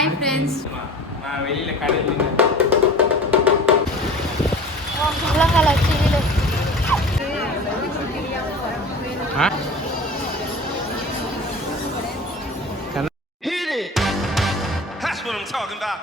Hi friends. நான் வெளியில கடையில் That's what I'm talking about.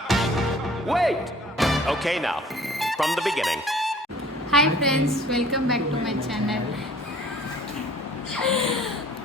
Wait. Okay, now from the beginning. Hi friends, welcome back to my channel.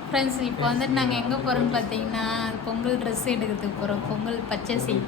Friends, இப்போ வந்துட்டு நாங்கள் எங்கே போகிறோம்னு பார்த்தீங்கன்னா பொங்கல் ட்ரெஸ் எடுக்கிறதுக்கு போகிறோம். பொங்கல் பர்ச்சேசிங்.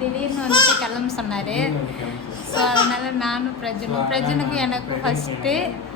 திடீர்னு வந்துட்டு கிளம்ப சொன்னார். ஸோ அதனால் நானும் பிரஜனுக்கு எனக்கும் ஃபஸ்ட்டு,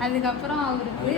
அதுக்கப்புறம் அவருக்கு,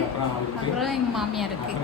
அப்புறம் எங்கள் மாமியாருக்கு.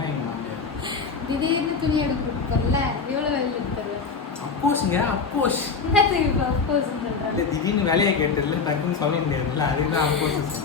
திடீர்னு துணி எடுக்கிறதுக்குள்ள எவ்வளோ வேலை எடுத்துருவேன். அப்போஸ்ங்க, அப்போஸ் என்னத்துக்கு இப்போ அப்போஸ்ன்னு சொல்கிறேன்? திடீர்னு வேலையை கேட்டதில்ல, டக்குன்னு சொல்ல முடியாதுல்ல, அதுதான் அப்போஸ்.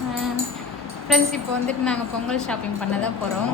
ஃப்ரெண்ட்ஸ், இப்போ வந்துட்டு நாங்கள் பொங்கல் ஷாப்பிங் பண்ண தான் போகிறோம்.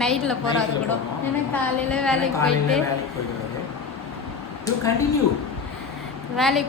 நைட்டில் போகிறோம். அது கூட ஏன்னா காலையில் வேலைக்கு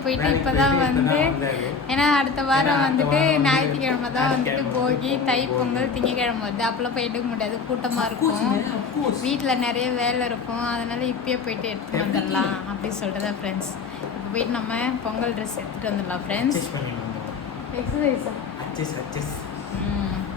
போயிட்டு இப்போ தான் வந்து, ஏன்னா அடுத்த வாரம் வந்துட்டு ஞாயிற்றுக்கிழமை தான் வந்துட்டு போகி, தை பொங்கல் திங்கக்கிழமை வருது. அப்போல்லாம் போய் எடுக்க முடியாது, கூட்டமாக இருக்கும், வீட்டில் நிறைய வேலை இருக்கும். அதனால் இப்பயே போயிட்டு எடுத்துகிட்டு வந்துடலாம் அப்படின்னு சொல்லிட்டு தான் ஃப்ரெண்ட்ஸ். இப்போ போயிட்டு நம்ம பொங்கல் ட்ரெஸ் எடுத்துகிட்டு வந்துடலாம் ஃப்ரெண்ட்ஸ். எக்ஸசைஸா?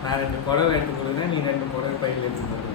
நான் 2 புடவை எடுத்து கொடுக்குறேன், நீ 2 புடவை பையில் எடுத்து கொடுக்குறேன்.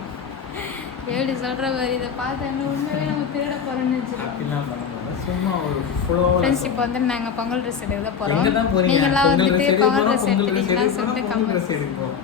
எப்படி சொல்கிற மாதிரி இதை பார்த்து என்ன உண்மையாகவே நம்ம திருட போகிறோன்னு அப்படிலாம் பண்ண முடியாது, சும்மா ஒரு ஃப்ளோ. ஃப்ரெண்ட்ஸ், இப்போ வந்து நாங்கள் பொங்கல் ட்ரெஸ் எடுக்க போகிறோம். நீங்களாம் வந்துட்டு பொங்கல் ட்ரெஸ் எடுத்துட்டீங்களான்னு சொல்லிட்டு ட்ரெஸ் எடுப்போம்.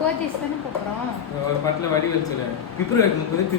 கோத்திஸ் தானே போகிறோம். ஒரு பட்டில் வடி வச்சுல பிப்ரவரி 30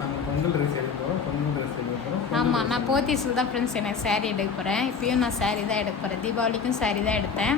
நாங்கள் பொங்கல் ட்ரெஸ் எடுக்க போகிறோம். பொங்கல் ட்ரெஸ் எடுக்க போகிறோம். ஆமாம், நான் போத்தீஸில் தான் ஃப்ரெண்ட்ஸ் எனக்கு சாரீ எடுக்க போகிறேன். இப்போயும் நான் சாரீ தான் எடுக்க போகிறேன். தீபாவளிக்கும் சாரீ தான் எடுத்தேன்,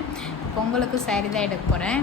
பொங்கலுக்கும் சாரீ தான் எடுக்க போகிறேன்.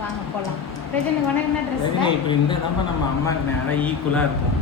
வாங்க போகலாம். பிரஜனுக்கு உனக்கு என்ன ட்ரெஸ்? இப்படி இருந்தால் நம்ம நம்ம அம்மாவுக்கு நேரம் ஈக்குவலாக இருக்கும்.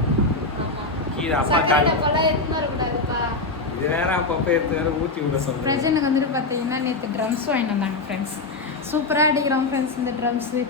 கீழே அப்பா கால் இருக்கக்கூடாதுப்பா. இது வேற அப்பப்போ எடுத்து வேற ஊற்றி விட சொல்கிறேன். பிரஜனுக்கு வந்துட்டு பார்த்தீங்கன்னா நேற்று ட்ரம்ஸ் வாங்கிட்டு வந்தாங்க ஃப்ரெண்ட்ஸ். சூப்பராக அடிக்கிறோம் ஃப்ரெண்ட்ஸ் இந்த ட்ரம்ஸு.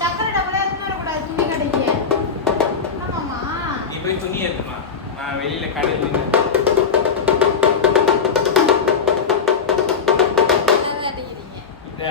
சக்கரை டப்பா எடுத்து வரக்கூடாது துணி கடைக்கு. ஆமாம்மா, நீ போய் துணி எடுத்துமா, நான் வெளியில கடையில்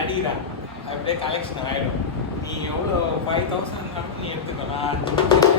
அடிக்கிறான். அப்படியே கலெக்ஷன் ஆகிடும். நீ எவ்வளோ 5000 நீ எடுத்துக்கலாம்,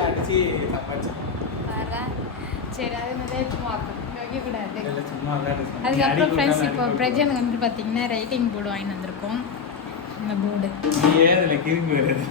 அடிச்சு சம்பாதிச்சு. சரி, அது நிறைய சும்மா வைக்கக்கூடாது. சும்மா அதுக்கப்புறம் ஃப்ரெண்ட்ஸ், இப்போ பிரஜனுக்கு வந்துட்டு பார்த்தீங்கன்னா ரைட்டிங் போர்டு வாங்கிட்டு வந்திருக்கோம். இந்த போர்டு கிரும்பி வருது.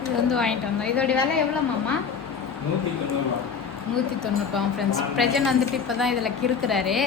இது வந்து வாங்கிட்டு வந்தோம். இதோட விலை எவ்வளோ மாமா? 190 ஃப்ரெண்ட்ஸ். பிரஜன் வந்துட்டு இப்போ தான் இதில் கிறுக்குறாரு.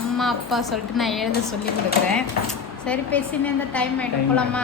அம்மா அப்பா சொல்லிட்டு நான் எழுத சொல்லி கொடுக்குறேன். சரி, பேசினே இந்த டைம் ஆகிடும், போகலாமா?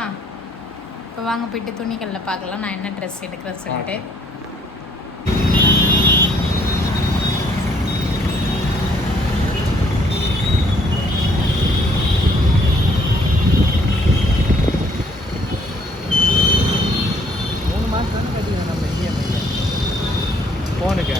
இப்போ வாங்க போயிட்டு துணிகளில் பார்க்கலாம் நான் என்ன ட்ரெஸ் எடுக்கிறேன்னு சொல்லிட்டு. போனுக்கு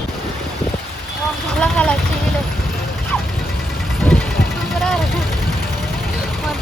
சூப்பராக இருக்கு.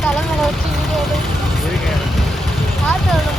தலைமையில் வச்சு வீடியோ ஆட்டோவில்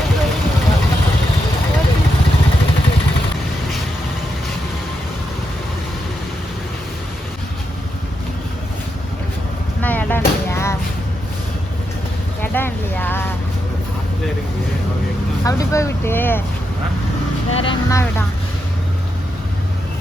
என்ன இடம் இல்லையா? இடம் இல்லையா? அப்படி போய் விட்டு வேற எங்கன்னா விடான்.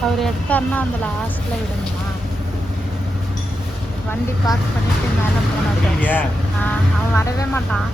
அவர் எடுத்தாருன்னா அந்த லாஸ்ட்டில் விடணுமா? வண்டி பார்க் பண்ணிட்டு மேலே போனோம். அவன் வரவே மாட்டான்.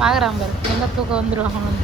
பார்க்குறான் பாரு, எங்கே தூக்கம் வந்துடுவான் அவன்.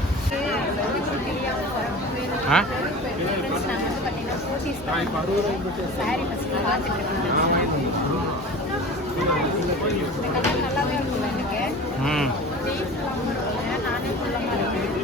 நல்லாவே இருக்கும் எனக்கு. நானே குள்ளமாக இருக்கேன்.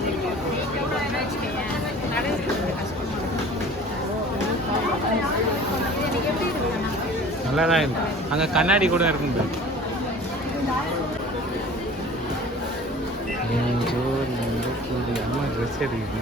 நல்லா தான் இருக்கு. அங்கே கண்ணாடி கூட இருக்குங்க. அம்மா ட்ரெஸ் எடுக்குது.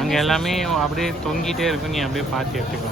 அங்கே எல்லாமே அப்படியே தொங்கிட்டே இருக்கும், நீ அப்படியே பார்த்து எடுத்துக்கோ.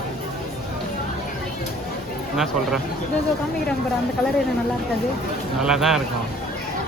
என்ன சொல்கிற? இதோ காமிக்கிறாங்க பாரு, அந்த கலர் எனக்கு நல்லா இருக்காது. நல்லா தான் இருக்கும்.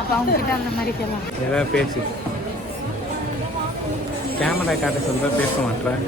அப்போ அவங்க கிட்ட அந்த மாதிரி கேட்கலாம். ஏதாவது பேசு. கேமரா காட்ட சொல்ற பேச மாட்டேன்.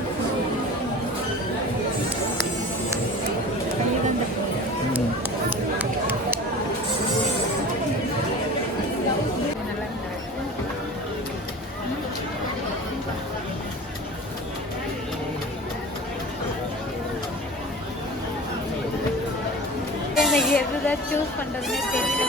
எனக்கு எதுதான் சூஸ் பண்ணுறதுனே தெரியல.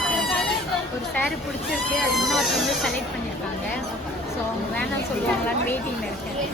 ஒரு சாரி பிடிச்சிருக்கு, அது இன்னொருத்த வந்து செலக்ட் பண்ணியிருக்காங்க. ஸோ அவங்க வேணாம்னு சொல்லுவாங்களான்னு வெயிட்டிங்கில் இருக்கேன்.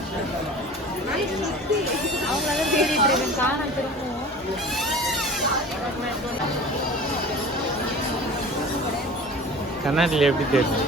அவங்களால தேடிட்டு இருக்கேன், காணோம் திரும்பவும். கண்ணாடியில் எப்படி தெரியும்?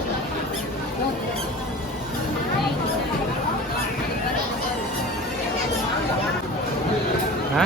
ஆ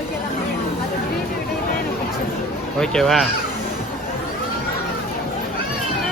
ஓகே தான், அது க்ரீன் விடையே எனக்கு பிடிச்சிருக்கு. ஓகேவா?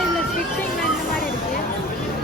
இந்த ஸ்டிச்சிங் இந்த மாதிரி இருக்கு.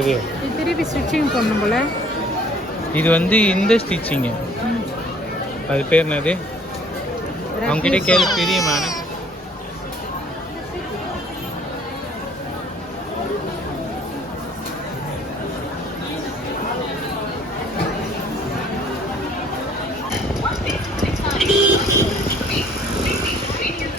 இது இது திருப்பி ஸ்டிச்சிங் பண்ணணும் போல. இது வந்து இந்த ஸ்டிச்சிங்கு. அது பேர் என்னது? அவங்ககிட்ட கேள்வி தெரியுமா?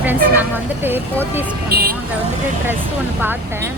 ஃப்ரெண்ட்ஸ், நாங்கள் வந்துட்டு போத்தீஸ் போனோம். அங்கே வந்துட்டு ட்ரெஸ் ஒன்று பார்த்தேன்.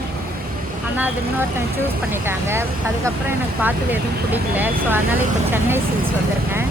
ஆனால் அது இன்னொருத்தன் சூஸ் பண்ணிட்டாங்க. அதுக்கப்புறம் எனக்கு பார்த்தது எதுவும் பிடிக்கல. ஸோ அதனால் இப்போ சென்னை சில்க்ஸ் வந்திருக்கேன்.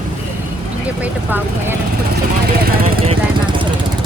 இங்கே போயிட்டு பார்ப்போம், எனக்கு பிடிச்ச மாதிரி ஏதாவது இருக்குதான்னு நான் சொல்லுவேன்.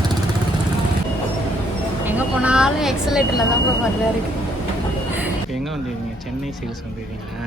எங்கே போனாலும் எக்ஸலேட்டரில் தான் போய் வருவார். இப்போ எங்கே வந்துருக்கீங்க? சென்னை சில்க்ஸ் வந்துருக்கீங்களா?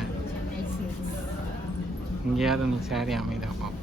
இங்கேயாவது உங்களுக்கு சாரி அமைதா பார்ப்போம்.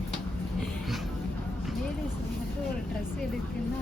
லேடிஸ் மட்டும் ஒரு ட்ரெஸ் எடுக்குன்னா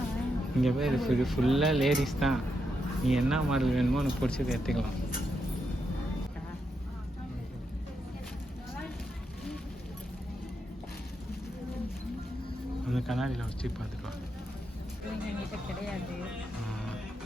இங்கே போய் இது ஃபுல்லாக லேடிஸ் தான். நீ என்ன மாடல் வேணுமோ உனக்கு பிடிச்சது எடுத்துக்கலாம். அந்த கண்ணாடியில் வச்சு பார்த்துக்கலாம். என்கிட்ட கிடையாது.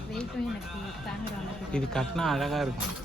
வெயிட்டும் எனக்கு தாங்குறாங்க. இது கட்டினா அழகாக இருக்கும்.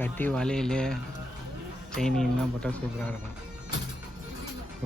கட்டி வலையில செயினிங்லாம் போட்டால் சூப்பராக இருக்கும்.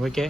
ஓகே.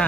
ஆ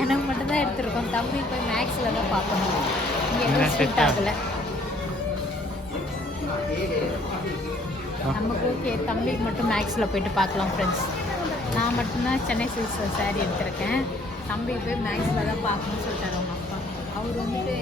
எனக்கு மட்டும் தான் எடுத்திருக்கோம். தம்பி போய் மேக்ஸில் தான் பார்க்கணும். இங்கே என்ன எதுவும் set செட் ஆ? ஆகலை. நமக்கு ஓகே, தம்பிக்கு மட்டும் மேக்ஸில் போயிட்டு பார்க்கலாம் ஃப்ரெண்ட்ஸ். நான் மட்டும்தான் சென்னை சில்க்ஸ் சாரீ எடுத்திருக்கேன். தம்பி போய் மேக்ஸில் தான் பார்க்கணும்னு சொல்லிட்டாரு அவங்க அப்பா. அவர் வந்துட்டு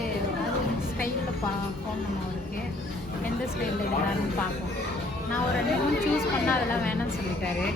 அது ஸ்டைலில் போகணும் அவருக்கு. எந்த ஸ்டைலில் இருந்தாலும் பார்ப்போம். நான் ஒரு 2 மூணு சூஸ் பண்ணால் அதெல்லாம் வேணாம்னு சொல்லிட்டாரு.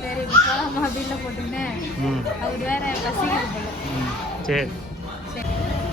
சரி இப்போ போகலாமா அப்படின்னு போட்டுன்னேன். அவர் வேற பசிக்கிறது போல. சரி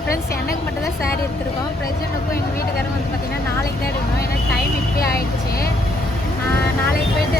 ஃப்ரெண்ட்ஸ், எனக்கு மட்டும் தான் சாரீ எடுத்திருக்கோம். பிரஜனுக்கும் எங்கள் வீட்டுக்காரரும் வந்து பார்த்திங்கன்னா நாளைக்கு தான் எடுக்கணும். ஏன்னா டைம் இப்போயே ஆகிடுச்சு. நாளைக்கு போயிட்டு